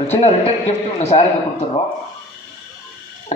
ஒரு சின்ன return gift ஒன்று சாருக்கு கொடுத்துட்றோம்.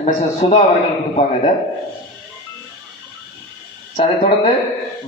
மிஸ்ஸஸ் சுதா அவர்கள் கொடுப்பாங்க இதை. அதை தொடர்ந்து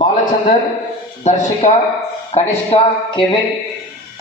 பாலச்சந்தர், தர்ஷிகா, கனிஷ்கா, கெவின்,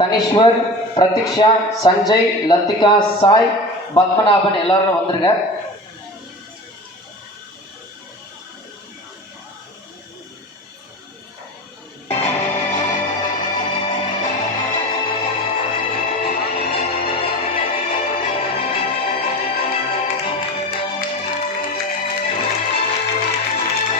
தனிஷ்வர், பிரதீக்ஷா, சஞ்சய், லத்திகா, சாய், பத்மநாபன் எல்லாரும் வந்துருங்க.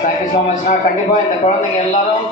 தேங்க்யூ ஸோ மச்னா. கண்டிப்பாக இந்த குழந்தைங்க எல்லாரும்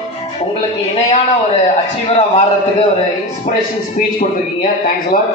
உங்களுக்கு இணையான ஒரு அச்சீவராக மாறுறதுக்கு ஒரு இன்ஸ்பிரேஷன் ஸ்பீச் கொடுத்துருக்கீங்க. Thanks lot.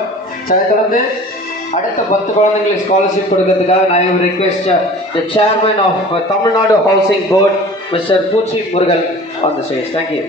அதை தொடர்ந்து அடுத்த 10 குழந்தைங்களுக்கு ஸ்காலர்ஷிப் கொடுக்கறதுக்காக நான் request the chairman of Tamil Nadu housing board mister Poochi Murugan on the stage. Thank you.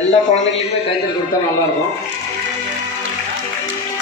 எல்லா குழந்தைகளுக்குமே கைத்தறி கொடுத்தா நல்லாயிருக்கும்.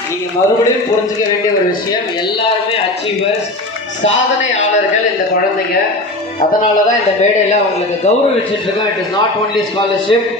நீங்கள் மறுபடியும் புரிஞ்சுக்க வேண்டிய ஒரு விஷயம், எல்லாருமே அச்சீவர்ஸ், சாதனையாளர்கள் இந்த குழந்தைங்க. அதனால தான் இந்த மேடையில் அவங்களுக்கு கௌரவிச்சுட்டு இருக்கோம். It is not only scholarship.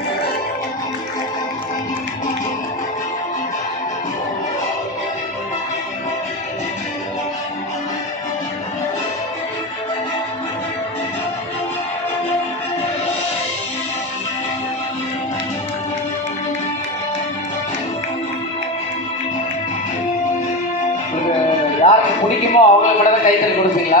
யாருக்கு பிடிக்குமோ அவங்களுக்கு மட்டும் தான் கைத்தறி கொடுப்பீங்களா?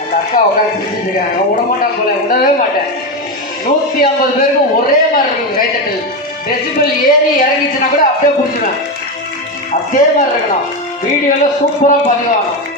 அந்த அக்கா உட்காந்து செஞ்சுட்டு இருக்காங்க. விடமாட்டாங்க போல, விடவே மாட்டேன். 150 பேருக்கும் ஒரே மாதிரி இருக்கும் கைத்தட்டல். டெசிபிள் ஏறி இறங்கிச்சுன்னா கூட அப்படியே பிடிச்சிடுவேன். அதே மாதிரி இருக்கணும். வீடியோவில் சூப்பராக பதிவாகணும்.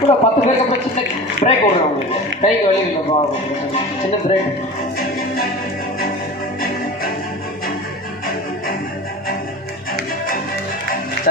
கூட 10 பேருக்கு அப்புறம் சின்ன பிரேக் விடுறோம். உங்களுக்கு கைக்கு வலி சின்ன பிரேக்.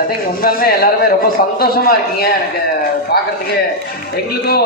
ஐ திங்க் உண்மையிலுமே எல்லாருமே ரொம்ப சந்தோஷமாக இருக்கீங்க. எனக்கு பார்க்குறதுக்கு எங்களுக்கும்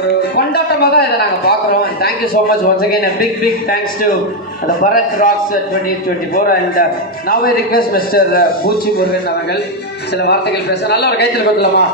ஒரு கொண்டாட்டமாக தான் இதை நாங்கள் பார்க்குறோம். Thank you so much once again. Big thanks to the Bharat Rocks 2024 and now I request Mr. பூச்சி முருகன் அவர்கள் சில வார்த்தைகள் பேச. நல்ல ஒரு கைத்தில் கொடுக்கலாமா?